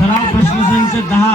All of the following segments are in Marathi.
सराव प्रश्नसंच 10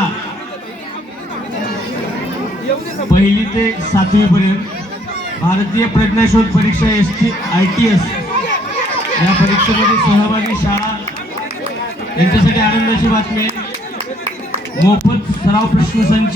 पहिली ते 7वी पर्यंत भारतीय प्रज्ञाशोध परीक्षा ST ITS या परीक्षेमध्ये सहभागी शाळा यांच्यासाठी आनंदाची बातमी आहे. मोफत सराव प्रश्नसंच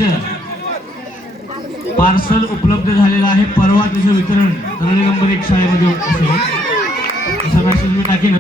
पार्सल उपलब्ध झालेला आहे. परवा त्याचं वितरण तळणी नंबर 1 शाळेमध्ये असेल. असा मेसेज मी टाकेन.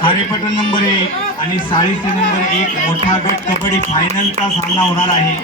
खारेपाटण नंबर 1 आणि साळीचे नंबर 1 मोठा गट कबड्डी फायनलचा सामना होणार आहे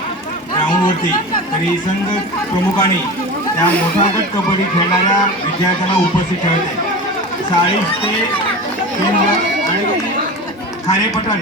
ग्राउंडवरती. तरी संघ प्रमुखांनी त्या मोठा गट कबड्डी खेळणाऱ्या विद्यार्थ्यांना उपस्थित ठेवत आहे. साळीस ते केंद्र आणि खारेपाटण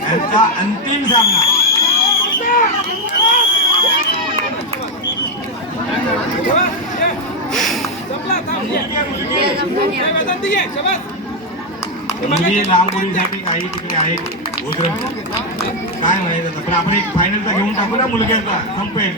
यांचा अंतिम सामना. मुलगी लांब उडीसाठी काही तिकडे आहेत काय म्हणायचं. पण आपण एक फायनलचा घेऊन टाकू ना मुलग्यांचा संपेल.